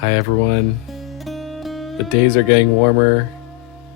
Hi everyone. The days are getting warmer.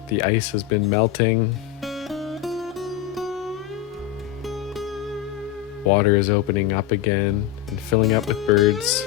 The ice has been melting. Water is opening up again and filling up with birds.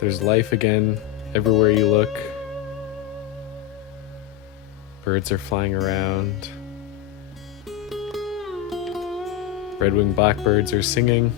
There's life again everywhere you look. Birds are flying around. Red-winged blackbirds are singing.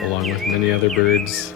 Along with many other birds.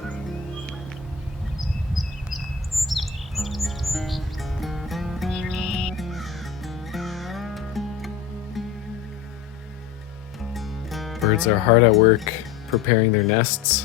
Birds are hard at work preparing their nests.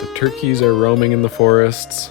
The turkeys are roaming in the forests.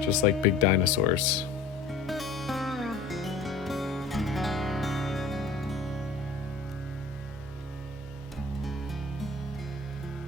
Just like big dinosaurs.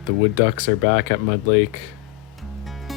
The wood ducks are back at Mud Lake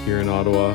here in Ottawa.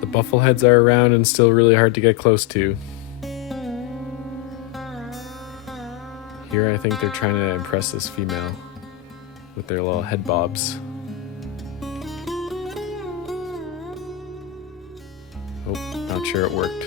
The buffleheads are around and still really hard to get close to. Here I think they're trying to impress this female with their little head bobs. Oh, not sure it worked.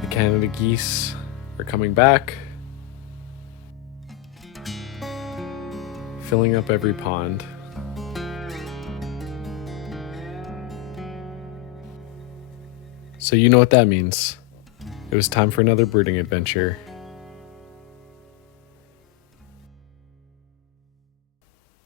The Canada geese are coming back, filling up every pond. So you know what that means. It was time for another birding adventure.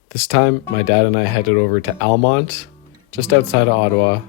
This time, my dad and I headed over to Almonte, just outside of Ottawa,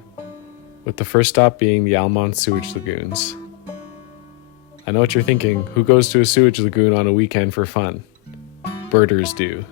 with the first stop being the Almonte sewage lagoons. I know what you're thinking, who goes to a sewage lagoon on a weekend for fun? Birders do,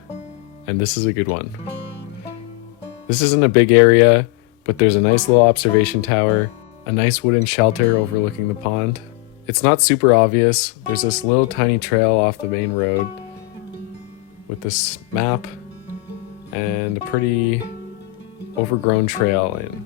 and this is a good one. This isn't a big area, but there's a nice little observation tower, a nice wooden shelter overlooking the pond. It's not super obvious. There's this little tiny trail off the main road with this map and a pretty overgrown trail in.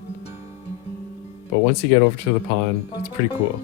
But once you get over to the pond, it's pretty cool.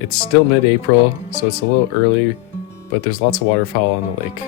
It's still mid-April, so it's a little early, but there's lots of waterfowl on the lake.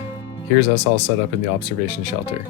Here's us all set up in the observation shelter.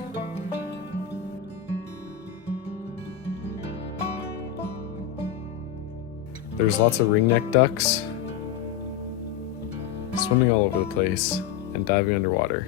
There's lots of ringneck ducks swimming all over the place and diving underwater.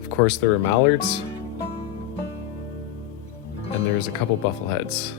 Of course, there were mallards, and there's a couple buffleheads.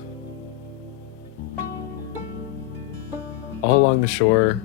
All along the shore,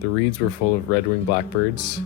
the reeds were full of red-winged blackbirds.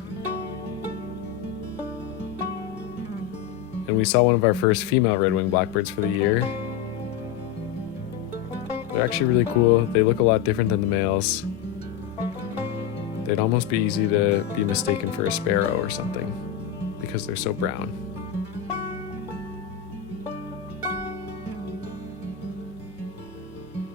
And we saw one of our first female red-winged blackbirds for the year. They're actually really cool. They look a lot different than the males. They'd almost be easy to be mistaken for a sparrow or something because they're so brown.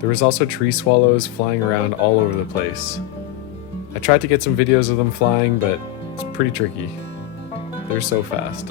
There was also tree swallows flying around all over the place. I tried to get some videos of them flying, but it's pretty tricky. They're so fast.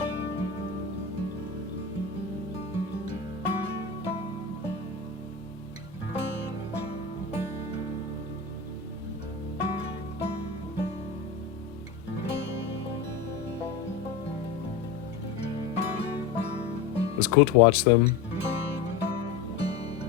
It was cool to watch them.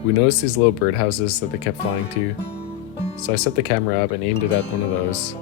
We noticed these little birdhouses that they kept flying to, so I set the camera up and aimed it at one of those.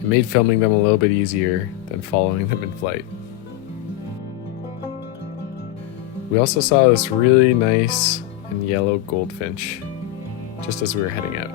It made filming them a little bit easier than following them in flight. We also saw this really nice and yellow goldfinch just as we were heading out.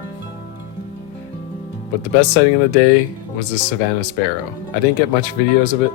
But the best sighting of the day was the Savannah sparrow. I didn't get much videos of it,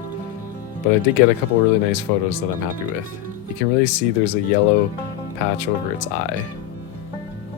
but I did get a couple really nice photos that I'm happy with. You can really see there's a yellow patch over its eye,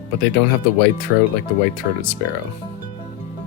but they don't have the white throat like the white-throated sparrow.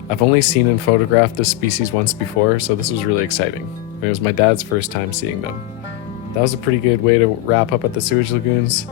I've only seen and photographed this species once before, so this was really exciting. It was my dad's first time seeing them. That was a pretty good way to wrap up at the sewage lagoons.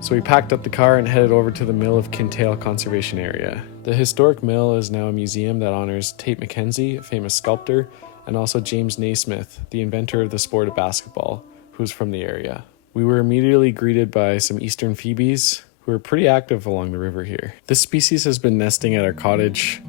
So we packed up the car and headed over to the Mill of Kintail Conservation Area. The historic mill is now a museum that honors Tate McKenzie, a famous sculptor, and also James Naismith, the inventor of the sport of basketball, who's from the area. We were immediately greeted by some eastern phoebes, who are pretty active along the river here. This species has been nesting at our cottage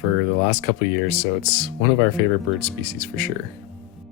for the last couple of years, so it's one of our favorite bird species for sure.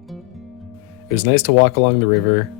It was nice to walk along the river.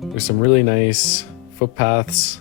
There's some really nice footpaths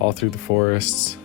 all through the forests.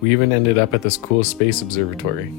We even ended up at this cool space observatory.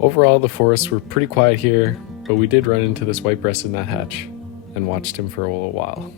Overall, the forests were pretty quiet here, but we did run into this white-breasted nuthatch and watched him for a little while.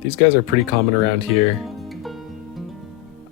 These guys are pretty common around here.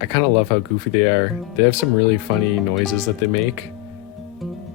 I kind of love how goofy they are. They have some really funny noises that they make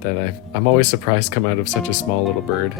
that I'm always surprised come out of such a small little bird.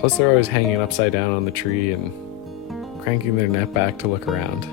Plus they're always hanging upside down on the tree and cranking their neck back to look around.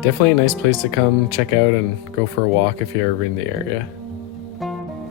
Definitely a nice place to come check out and go for a walk if you're ever in the area.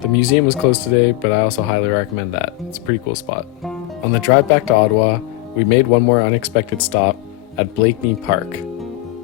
The museum was closed today, but I also highly recommend that. It's a pretty cool spot. On the drive back to Ottawa, we made one more unexpected stop at Blakeney Park.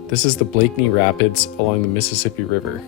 This is the Blakeney Rapids along the Mississippi River,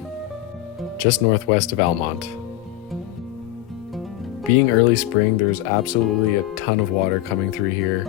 just northwest of Almonte. Being early spring, there's absolutely a ton of water coming through here.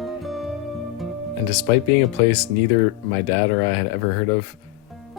And despite being a place neither my dad or I had ever heard of,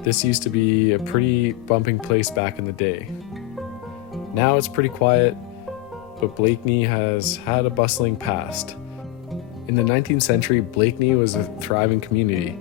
this used to be a pretty bumping place back in the day. Now it's pretty quiet, but Blakeney has had a bustling past. In the 19th century, Blakeney was a thriving community.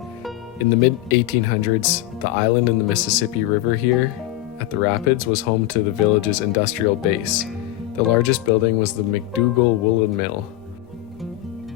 In the mid-1800s, the island in the Mississippi River here at the rapids was home to the village's industrial base. The largest building was the McDougall Woolen Mill.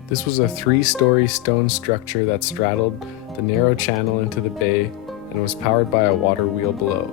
This was a 3-story stone structure that straddled the narrow channel into the bay and was powered by a water wheel below.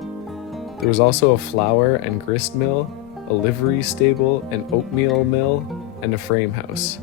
There was also a flour and grist mill, a livery stable, an oatmeal mill, and a frame house.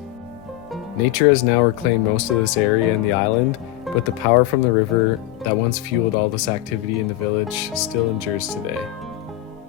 Nature has now reclaimed most of this area and the island, but the power from the river that once fueled all this activity in the village still endures today.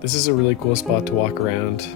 This is a really cool spot to walk around.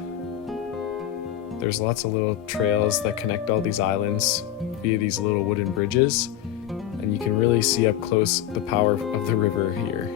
There's lots of little trails that connect all these islands via these little wooden bridges, and you can really see up close the power of the river here.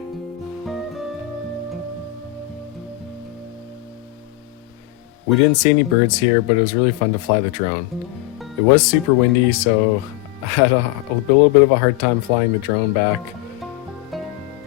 We didn't see any birds here, but it was really fun to fly the drone. It was super windy, so I had a little bit of a hard time flying the drone back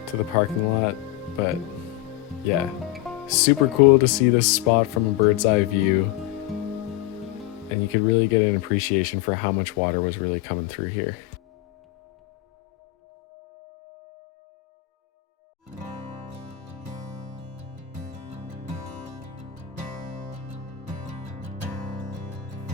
to the parking lot, but yeah, super cool to see this spot from a bird's eye view. And you could really get an appreciation for how much water was really coming through here.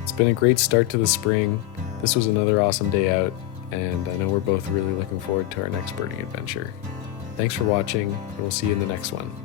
It's been a great start to the spring. This was another awesome day out, and I know we're both really looking forward to our next birding adventure. Thanks for watching, and we'll see you in the next one.